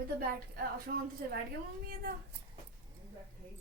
अभी तो शांति से बैठ गए मम्मी। ये तो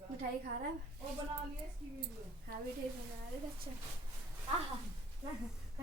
मिठाई खा रहा है। वो बना लिया इसकी वीडियो। हाँ मिठाई बना रहे थे। अच्छा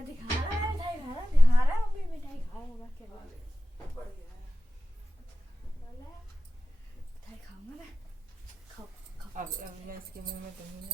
दिखा रहा है मिठाई दिखा रहा है मम्मी मिठाई खा रहा है। बढ़िया है। मिठाई खाऊंगा मैं। खाओ अब मैं इसके मुंह में कहीं नहीं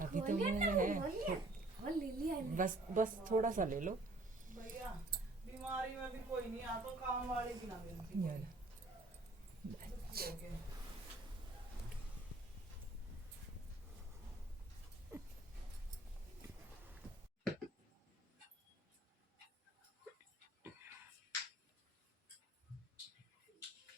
अभी तो मुंह में है। और ले लिया बस थोड़ा सा ले लो भैया। बीमारी में भी कोई नहीं आता, काम वाले भी ना मिलती।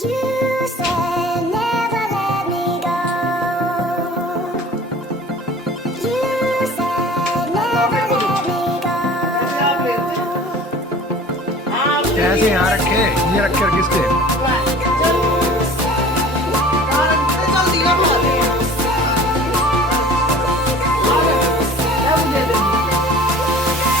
You said never let me go. You said never let me go. कैसे यहाँ रखे? ये रखे और किसके?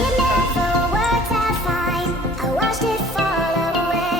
It never worked out fine. I watched it fall away.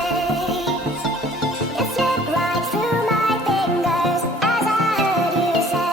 It slipped right through my fingers as I heard you say.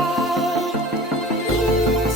You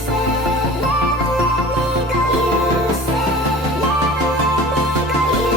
said never let me go. You said never let me go. You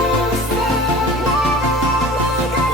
said never let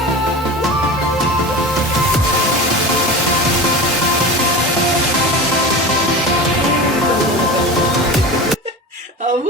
me go. You said अब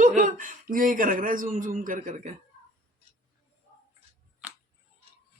यही कर रहा है, zoom zoom कर करके।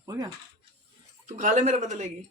हो गया? तू खा ले, मेरे बदलेगी।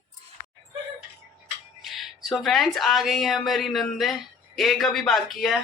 सो फ्रेंड्स, आ गई है मेरी नंदे। एक अभी बाकी है।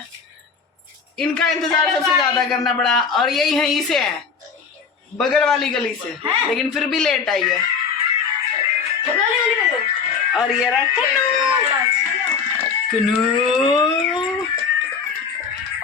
इनका इंतजार सबसे ज्यादा करना पड़ा और ये यहीं से है, बगल वाली गली से, लेकिन फिर भी लेट आई है। और ये रहा कनू,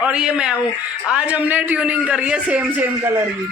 और ये मैं हूँ। आज हमने ट्यूनिंग करी है सेम कलर की,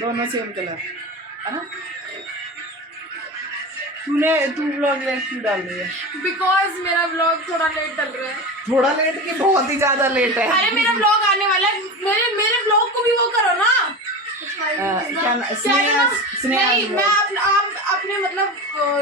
दोनों सेम कलर है ना। तू व्लॉग लेट क्यों डाल रही है? बिकॉज मेरा व्लॉग थोड़ा लेट चल रहा है। थोड़ा लेट की बहुत ही ज्यादा लेट है। अरे मेरा व्लॉग आने वाला है। मेरे व्लॉग को भी वो करो ना। नहीं, मैं आप अपने मतलब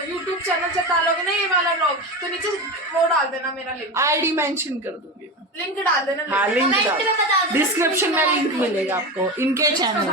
YouTube चैनल जब डालोगे ना ये वाला व्लॉग, तो नीचे वो डाल देना मेरा लिंक। आईडी मेंशन कर दूंगी मैं। लिंक डाल देना। हाँ, लिंक डाल, डिस्क्रिप्शन में लिंक मिलेगा आपको इनके चैनल का।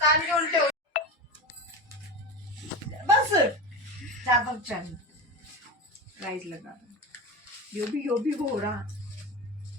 कान के उल्टे हो। बस चापक चैनल प्राइस लगा यो भी हो रहा।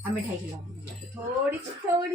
हम मिठाई खिलाऊंगी थोड़ी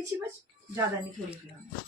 सी बस, ज्यादा नहीं, थोड़ी खिलाऊंगी।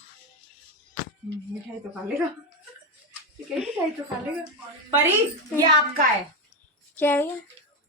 मिठाई तो खा लेगा, मिठाई तो खा लेगा। परी, ये आपका है। क्या है ये?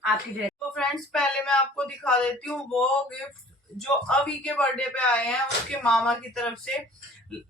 आपकी ड्रेस। तो फ्रेंड्स, पहले मैं आपको दिखा देती हूँ वो गिफ्ट जो अभी के बर्थडे पे आए हैं उसके मामा की तरफ से।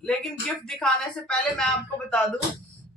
लेकिन गिफ्ट दिखाने से पहले मैं आपको बता दूं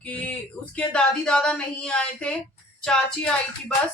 कि उसके दादी दादा नहीं आए थे, चाची आई थी बस,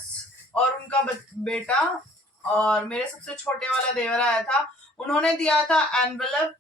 और उनका बेटा, और मेरे सबसे छोटे वाला देवर आया था। उन्होंने दिया था एनवेलप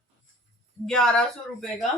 1100 रुपए का,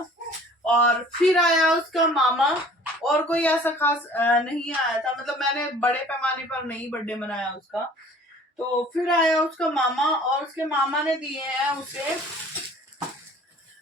और फिर आया उसका मामा, और कोई ऐसा खास नहीं आया था। मतलब मैंने बड़े पैमाने पर नहीं बर्थडे मनाया उसका। तो फिर आया उसका मामा, और उसके मामा ने दिए हैं उसे,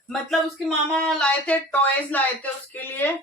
मतलब उसके मामा लाए थे टॉयज, लाए थे उसके लिए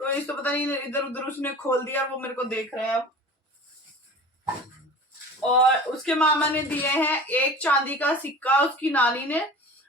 टॉयज। तो पता नहीं इधर उधर उसने खोल दिया, वो मेरे को देख रहा है अब। और उसके मामा ने दिए हैं एक चांदी का सिक्का उसकी नानी ने,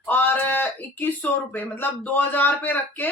और 2100 रुपए, मतलब 2000 रुपए रख के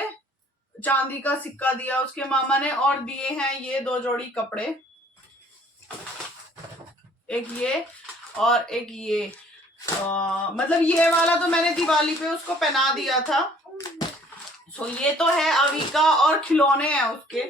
चांदी का सिक्का दिया उसके मामा ने। और दिए हैं ये 2 जोड़ी कपड़े, एक ये और एक ये। मतलब ये वाला तो मैंने दिवाली पे उसको पहना दिया था। सो ये तो है अवी का, और खिलौने हैं उसके।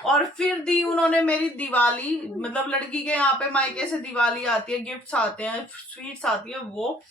और फिर दी उन्होंने मेरी दिवाली, मतलब लड़की के यहाँ पे मायके से दिवाली आती है, गिफ्ट्स आते हैं, स्वीट्स आती है वो।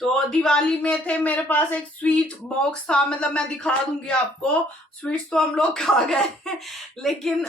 तो दिवाली में थे मेरे पास एक स्वीट बॉक्स था, मतलब मैं दिखा दूंगी आपको। स्वीट्स तो हम लोग खा गए लेकिन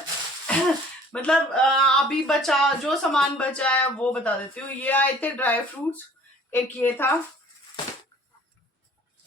मतलब अभी बचा, जो सामान बचा है वो बता देती हूँ। ये आए थे ड्राई फ्रूट्स, एक ये था,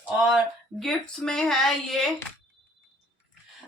और गिफ्ट्स में है ये।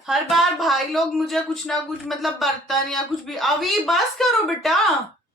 हर बार भाई लोग मुझे कुछ ना कुछ, मतलब बर्तन या कुछ भी, अभी बस करो बेटा,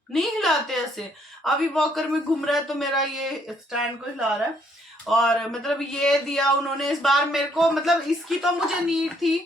नहीं हिलाते ऐसे। अभी वॉकर में घूम रहा है तो मेरा ये स्टैंड को हिला रहा है। और मतलब ये दिया उन्होंने इस बार मेरे को, मतलब इसकी तो मुझे नीड थी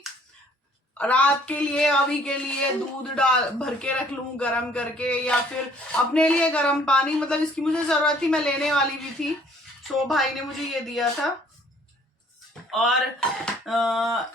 रात के लिए, अभी के लिए दूध डाल भर के रख लूं गर्म करके, या फिर अपने लिए गर्म पानी, मतलब इसकी मुझे जरूरत थी, मैं लेने वाली भी थी। तो भाई ने मुझे ये दिया था। और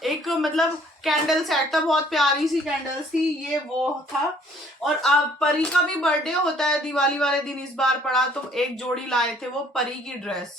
एक मतलब कैंडल सेट था, बहुत प्यारी सी कैंडल्स थी, ये वो था। और अब परी का भी बर्थडे होता है दिवाली वाले दिन इस बार पड़ा, तो एक जोड़ी लाए थे वो परी की ड्रेस।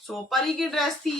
सो परी की ड्रेस थी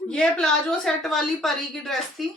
ये प्लाजो सेट वाली परी की ड्रेस थी।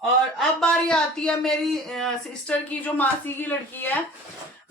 और अब बारी आती है मेरी सिस्टर की, जो मासी की लड़की है,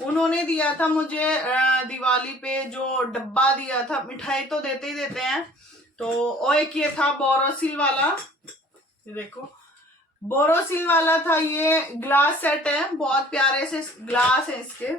उन्होंने दिया था मुझे दिवाली पे जो डब्बा दिया था, मिठाई तो देते ही देते हैं। तो और एक ये था बोरोसिल वाला, ये देखो बोरोसिल वाला था, ये ग्लास सेट है, बहुत प्यारे से ग्लास है इसके।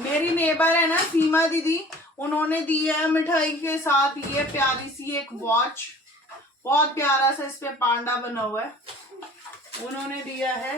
मेरी नेबर है ना सीमा दीदी, उन्होंने दी है मिठाई के साथ ये प्यारी सी एक वॉच, बहुत प्यारा सा इस पे पांडा बना हुआ है, उन्होंने दिया है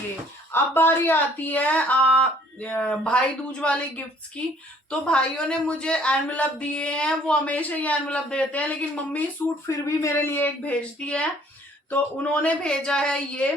ये। अब बारी आती है भाई दूज वाले गिफ्ट्स की। तो भाइयों ने मुझे एनवेलप दिए हैं, वो हमेशा ही एनवेलप देते हैं, लेकिन मम्मी सूट फिर भी मेरे लिए एक भेजती है। तो उन्होंने भेजा है ये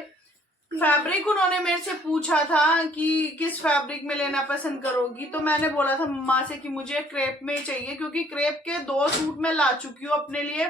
फैब्रिक। उन्होंने मेरे से पूछा था कि किस फैब्रिक में लेना पसंद करोगी, तो मैंने बोला था मम्मा से कि मुझे क्रेप में चाहिए, क्योंकि क्रेप के 2 सूट मैं ला चुकी हूँ अपने लिए,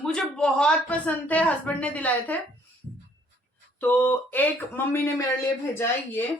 मुझे बहुत पसंद थे, हस्बैंड ने दिलाए थे। तो एक मम्मी ने मेरे लिए भेजा है ये,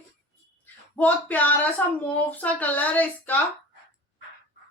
बहुत प्यारा सा मोव सा कलर है इसका,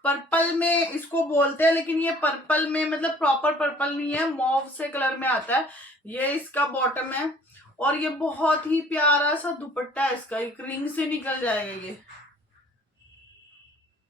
पर्पल में इसको बोलते हैं, लेकिन ये पर्पल में मतलब प्रॉपर पर्पल नहीं है, मॉव से कलर में आता है। ये इसका बॉटम है, और ये बहुत ही प्यारा सा दुपट्टा है इसका, एक रिंग से निकल जाएगा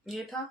ये था,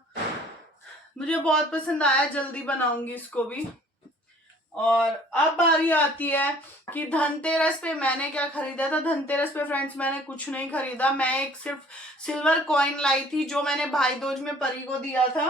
मुझे बहुत पसंद आया, जल्दी बनाऊंगी इसको भी। और अब बारी आती है कि धनतेरस पे मैंने क्या खरीदा था। धनतेरस पे फ्रेंड्स मैंने कुछ नहीं खरीदा, मैं एक सिर्फ सिल्वर कॉइन लाई थी, जो मैंने भाई दूज में परी को दिया था।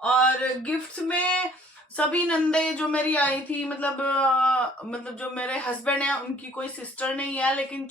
और गिफ्ट्स में सभी नंदे जो मेरी आई थी, मतलब जो मेरे हस्बैंड है उनकी कोई सिस्टर नहीं है, लेकिन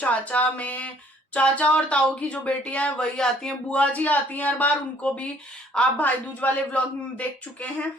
चाचा और ताऊ की जो बेटियां हैं वही आती हैं, बुआ जी आती हैं हर बार, उनको भी आप भाई दूज वाले व्लॉग में देख चुके हैं।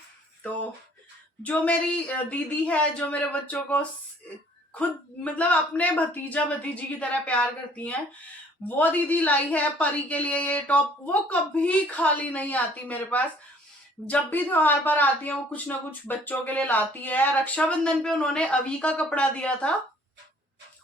तो जो मेरी दीदी है, जो मेरे बच्चों को खुद मतलब अपने भतीजा भतीजी की तरह प्यार करती हैं, वो दीदी लाई है परी के लिए ये टॉप। वो कभी खाली नहीं आती मेरे पास, जब भी त्योहार पर आती है वो कुछ ना कुछ बच्चों के लिए लाती है। रक्षाबंधन पे उन्होंने अवी का कपड़ा दिया था,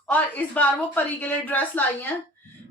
और इस बार वो परी के लिए ड्रेस लाई है।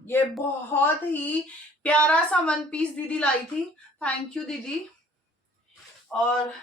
ये बहुत ही प्यारा सा वन पीस दीदी लाई थी, थैंक यू दीदी। और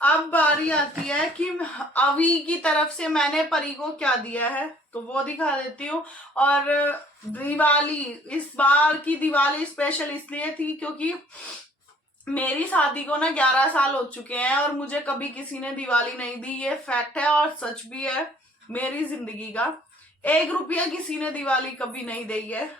अब बारी आती है कि अवी की तरफ से मैंने परी को क्या दिया है, तो वो दिखा देती हूँ। और दिवाली, इस बार की दिवाली स्पेशल इसलिए थी क्योंकि मेरी शादी को ना 11 साल हो चुके हैं, और मुझे कभी किसी ने दिवाली नहीं दी, ये फैक्ट है और सच भी है मेरी जिंदगी का। 1 रुपया किसी ने दिवाली कभी नहीं दी है।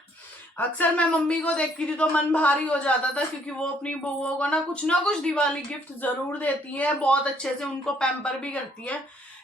अक्सर मैं मम्मी को देखती थी तो मन भारी हो जाता था, क्योंकि वो अपनी बहुओं को ना कुछ दिवाली गिफ्ट जरूर देती है, बहुत अच्छे से उनको पैम्पर भी करती है,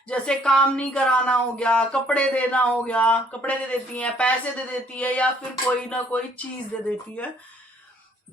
जैसे काम नहीं कराना हो गया, कपड़े देना हो गया, कपड़े दे देती है, पैसे दे देती है, या फिर कोई ना कोई चीज दे देती है।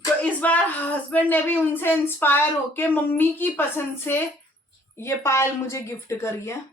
तो इस बार हस्बैंड ने भी उनसे इंस्पायर होके मम्मी की पसंद से ये पायल मुझे गिफ्ट करी है,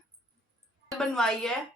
बनवाई है।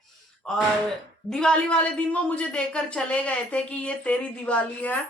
और दिवाली वाले दिन वो मुझे देकर चले गए थे कि ये तेरी दिवाली है।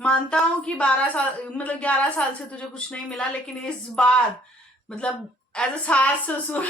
मानता हूं कि 11 साल से तुझे कुछ नहीं मिला, लेकिन इस बार मतलब एज अ सास ससुर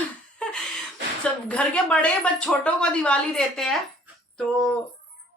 सब घर के बड़े बस छोटों को दिवाली देते हैं। तो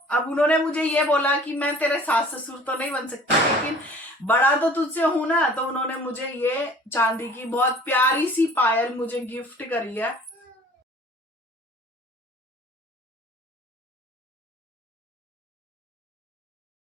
अब उन्होंने मुझे ये बोला कि मैं तेरे सास ससुर तो नहीं बन सकता, लेकिन बड़ा तो तुझसे हूं ना। तो उन्होंने मुझे ये चांदी की बहुत प्यारी सी पायल मुझे गिफ्ट करी है।